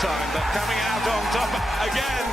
time, but coming out on top again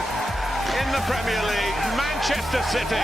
in the Premier League, Manchester City.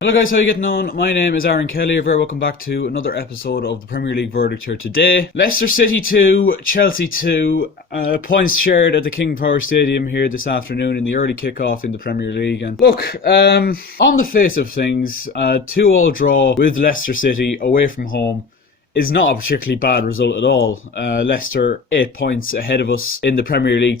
Hello guys, how are you getting on? My name is Aaron Kelly. Very welcome back to another episode of the Premier League Verdict here today. Leicester City 2, Chelsea 2, points shared at the King Power Stadium here this afternoon in the early kickoff in the Premier League. And look, on the face of things, a 2-2 draw with Leicester City away from home is not a particularly bad result at all. Leicester 8 points ahead of us in the Premier League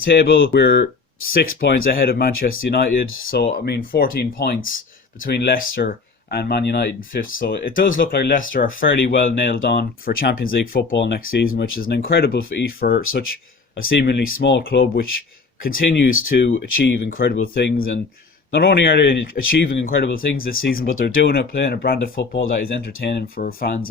table. We're 6 points ahead of Manchester United, so 14 points between Leicester and Man United in 5th. So it does look like Leicester are fairly well nailed on for Champions League football next season, which is an incredible feat for such a seemingly small club which continues to achieve incredible things. And not only are they achieving incredible things this season, but they're doing it playing a brand of football that is entertaining for fans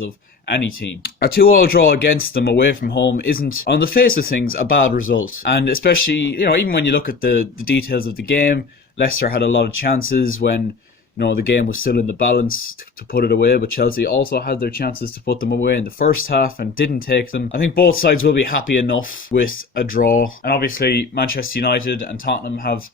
of any team. A 2-2 draw against them away from home isn't, on the face of things, a bad result. And especially, even when you look at the details of the game, Leicester had a lot of chances when the game was still in the balance to put it away, but Chelsea also had their chances to put them away in the first half and didn't take them. I think both sides will be happy enough with a draw. And obviously Manchester United and Tottenham have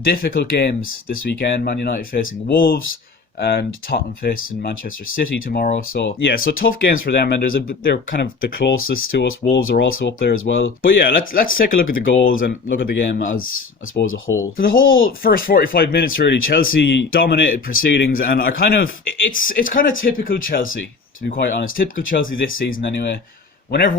difficult games this weekend. Man United facing Wolves and Tottenham facing Manchester City tomorrow. So tough games for them, and they're kind of the closest to us. Wolves are also up there as well. But yeah, let's take a look at the goals and look at the game as, I suppose, a whole. For the whole first 45 minutes, really, Chelsea dominated proceedings, and it's kind of typical Chelsea, to be quite honest. Typical Chelsea this season, anyway. Whenever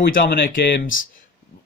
we dominate games,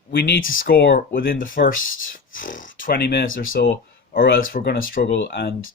we need to score within the first 20 minutes or so, or else we're going to struggle, and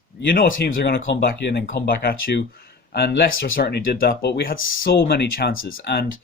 teams are going to come back in and come back at you, and Leicester certainly did that. But we had so many chances, and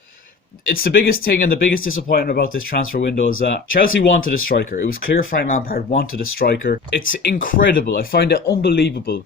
it's the biggest thing and the biggest disappointment about this transfer window is that Chelsea wanted a striker. It was clear Frank Lampard wanted a striker. It's incredible, I find it unbelievable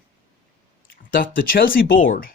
that the Chelsea board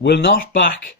will not back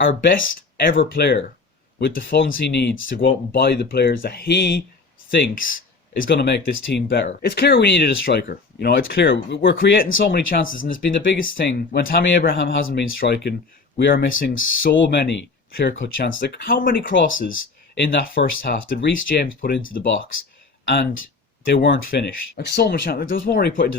our best ever player with the funds he needs to go out and buy the players that he thinks is going to make this team better. It's clear we needed a striker. It's clear. We're creating so many chances, and it's been the biggest thing. When Tammy Abraham hasn't been striking, we are missing so many clear-cut chances. Like, how many crosses in that first half did Reece James put into the box and they weren't finished? Like, so much chance. Like, there was one he put into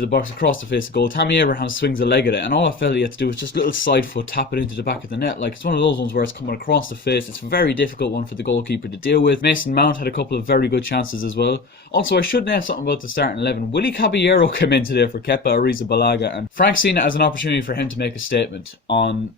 the box across the face of goal. Tammy Abraham swings a leg at it, and all I felt he had to do was just a little side foot, tap it into the back of the net. Like, it's one of those ones where it's coming across the face. It's a very difficult one for the goalkeeper to deal with. Mason Mount had a couple of very good chances as well. Also, I should name something about the starting 11. Willy Caballero came in today for Kepa Arrizabalaga, and Frank seen it as an opportunity for him to make a statement on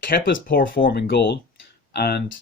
Kepa's poor form in goal and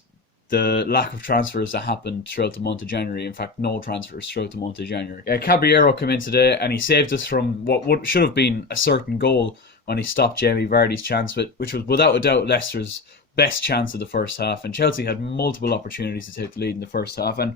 the lack of transfers that happened throughout the month of January. In fact, no transfers throughout the month of January. Caballero came in today and he saved us from what should have been a certain goal when he stopped Jamie Vardy's chance, which was without a doubt Leicester's best chance of the first half. And Chelsea had multiple opportunities to take the lead in the first half. And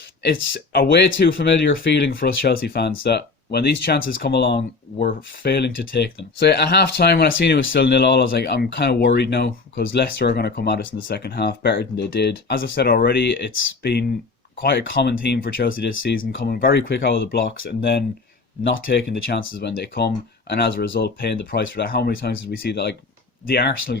it's a way too familiar feeling for us Chelsea fans that when these chances come along, we're failing to take them. So at half-time, when I seen it was still 0-0, I was like, I'm kind of worried now, because Leicester are going to come at us in the second half better than they did. As I've said already, it's been quite a common theme for Chelsea this season, coming very quick out of the blocks and then not taking the chances when they come, and as a result, paying the price for that. How many times did we see that? Like, the Arsenal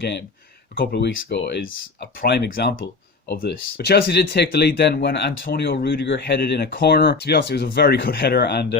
game a couple of weeks ago is a prime example of this. But Chelsea did take the lead then when Antonio Rudiger headed in a corner. To be honest, it was a very good header, and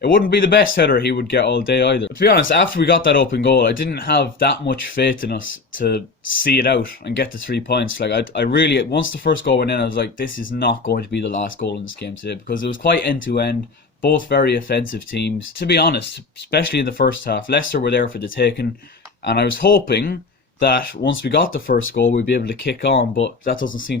it wouldn't be the best header he would get all day either. But to be honest, after we got that open goal, I didn't have that much faith in us to see it out and get the 3 points. Like, I really, once the first goal went in, I was like, this is not going to be the last goal in this game today, because it was quite end-to-end. Both very offensive teams. To be honest, especially in the first half, Leicester were there for the taking, and I was hoping that once we got the first goal, we'd be able to kick on, but that doesn't seem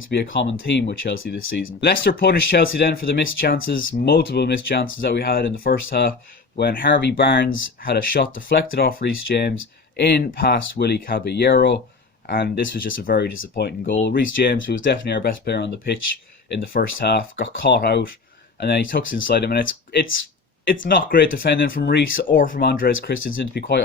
to be a common theme with Chelsea this season. Leicester punished Chelsea then for the missed chances, multiple missed chances that we had in the first half, when Harvey Barnes had a shot deflected off Reece James in past Willy Caballero, and this was just a very disappointing goal. Reece James, who was definitely our best player on the pitch in the first half, got caught out, and then he tucks inside him, and it's not great defending from Reece or from Andres Christensen, to be quite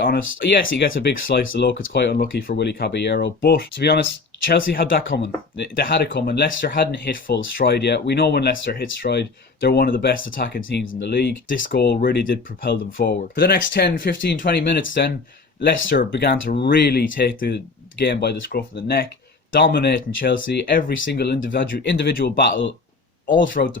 honest. Yes, he gets a big slice of luck. It's quite unlucky for Willy Caballero. But, to be honest, Chelsea had that coming. They had it coming. Leicester hadn't hit full stride yet. We know when Leicester hit stride, they're one of the best attacking teams in the league. This goal really did propel them forward. For the next 10, 15, 20 minutes then, Leicester began to really take the game by the scruff of the neck. dominating Chelsea. Every single individual battle all throughout the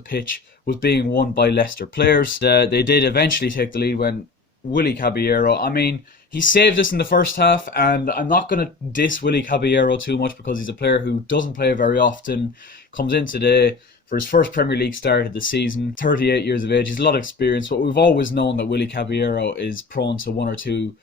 pitch was being won by Leicester players. They did eventually take the lead when Willy Caballero, I mean, he saved us in the first half, and I'm not going to diss Willy Caballero too much because he's a player who doesn't play very often, comes in today for his first Premier League start of the season, 38 years of age, he's a lot of experience, but we've always known that Willy Caballero is prone to one or two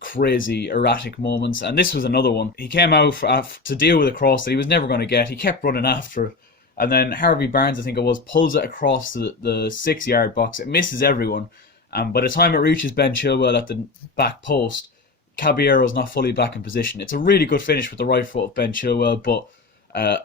crazy, erratic moments, and this was another one. He came out to deal with a cross that he was never going to get. He kept running after it, and then Harvey Barnes, I think it was, pulls it across the 6-yard box. It misses everyone. And by the time it reaches Ben Chilwell at the back post, Caballero's not fully back in position. It's a really good finish with the right foot of Ben Chilwell, but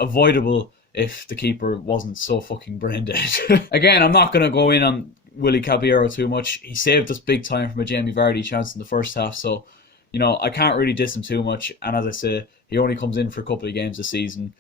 avoidable if the keeper wasn't so fucking brain dead. Again, I'm not going to go in on Willy Caballero too much. He saved us big time from a Jamie Vardy chance in the first half, so I can't really diss him too much. And as I say, he only comes in for a couple of games this season,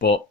but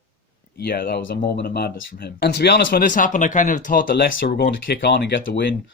yeah, that was a moment of madness from him. And to be honest, when this happened, I kind of thought that Leicester were going to kick on and get the win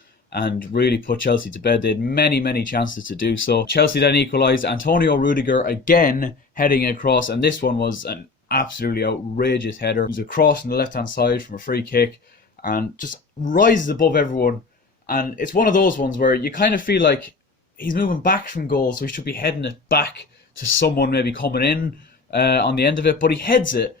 and really put Chelsea to bed. They had many, many chances to do so. Chelsea then equalised. Antonio Rudiger again heading across, and this one was an absolutely outrageous header. It was a cross on the left-hand side from a free kick and just rises above everyone. And it's one of those ones where you kind of feel like he's moving back from goal, so he should be heading it back to someone maybe coming in on the end of it, but he heads it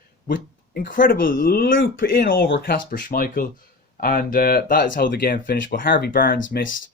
with incredible loop in over Kasper Schmeichel. And that is how the game finished. But Harvey Barnes missed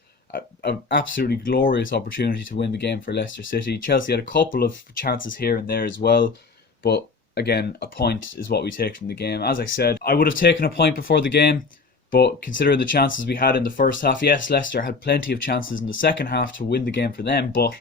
an absolutely glorious opportunity to win the game for Leicester City. Chelsea had a couple of chances here and there as well. But again, a point is what we take from the game. As I said, I would have taken a point before the game. But considering the chances we had in the first half, yes, Leicester had plenty of chances in the second half to win the game for them. But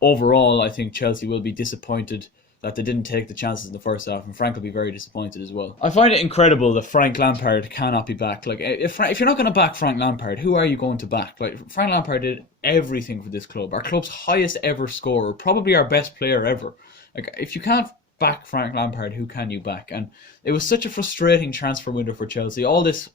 overall, I think Chelsea will be disappointed that they didn't take the chances in the first half, and Frank will be very disappointed as well. I find it incredible that Frank Lampard cannot be backed. Like, if you're not going to back Frank Lampard, who are you going to back? Like, Frank Lampard did everything for this club. Our club's highest ever scorer, probably our best player ever. Like, if you can't back Frank Lampard, who can you back? And it was such a frustrating transfer window for Chelsea. All this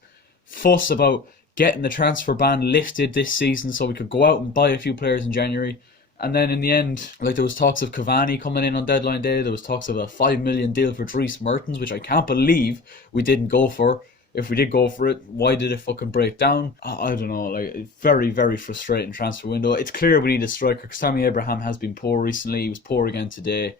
fuss about getting the transfer ban lifted this season so we could go out and buy a few players in January. And then in the end, like, there was talks of Cavani coming in on deadline day. There was talks of a $5 million deal for Dries Mertens, which I can't believe we didn't go for. If we did go for it, why did it fucking break down? I don't know. Like, very, very frustrating transfer window. It's clear we need a striker because Tammy Abraham has been poor recently. He was poor again today.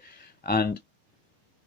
And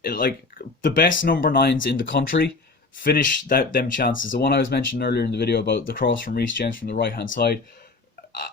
the best number 9s in the country finish them chances. The one I was mentioning earlier in the video about the cross from Reece James from the right-hand side.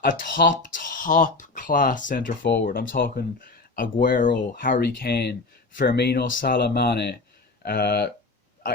A top class centre forward. I'm talking Aguero, Harry Kane, Firmino, Salah, Mane,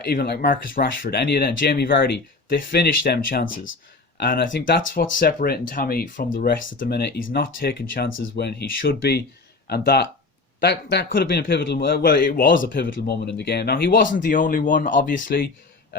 even like Marcus Rashford, any of them, Jamie Vardy. They finish them chances, and I think that's what's separating Tammy from the rest at the minute. He's not taking chances when he should be, and that could have been a pivotal. Well, it was a pivotal moment in the game. Now he wasn't the only one, obviously.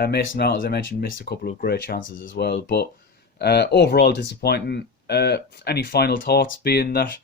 Mason Mount, as I mentioned, missed a couple of great chances as well, but overall disappointing. Any final thoughts being that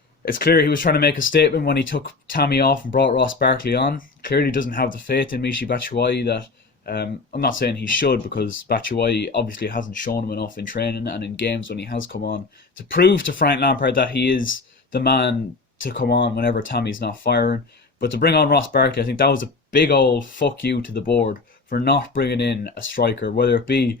it's clear he was trying to make a statement when he took Tammy off and brought Ross Barkley on. Clearly doesn't have the faith in Michy Batshuayi that I'm not saying he should, because Batshuayi obviously hasn't shown him enough in training and in games when he has come on to prove to Frank Lampard that he is the man to come on whenever Tammy's not firing. But to bring on Ross Barkley, I think that was a big old fuck you to the board for not bringing in a striker, whether it be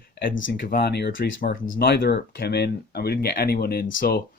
Edinson Cavani or Dries Mertens. Neither came in, and we didn't get anyone in. So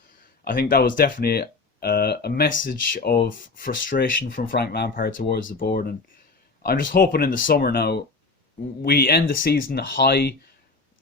I think that was definitely a message of frustration from Frank Lampard towards the board. And I'm just hoping in the summer now, we end the season high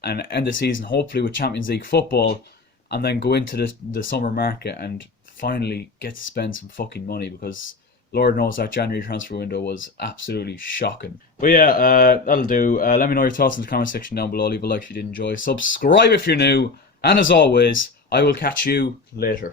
and end the season hopefully with Champions League football, and then go into the summer market and finally get to spend some fucking money, because Lord knows that January transfer window was absolutely shocking. But yeah, that'll do. Let me know your thoughts in the comment section down below. Leave a like if you did enjoy. Subscribe if you're new. And as always, I will catch you later.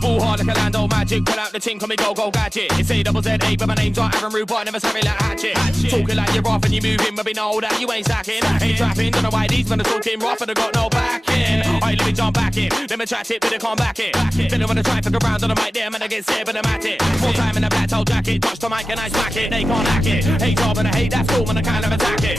Ball hard like a Lando Magic, pull out the tin, call me go gadget. It's A-double-Z-A, but my name's not Aaron Rude, but I never savvy like Hatchet. Talking like you're off and you're moving, but we know that you ain't stacking. Ain't trapping, don't know why these men are talking rough and I got no backing. Alright, let me jump back in, let me try it, but they can't back it. Then I wanna try fuck around on the mic there, man, I get scared, but I'm at it. Full time in a black toe jacket, touch the mic and I smack it, they can't hack it. Hate job and I hate that school, man, I can't ever attack it.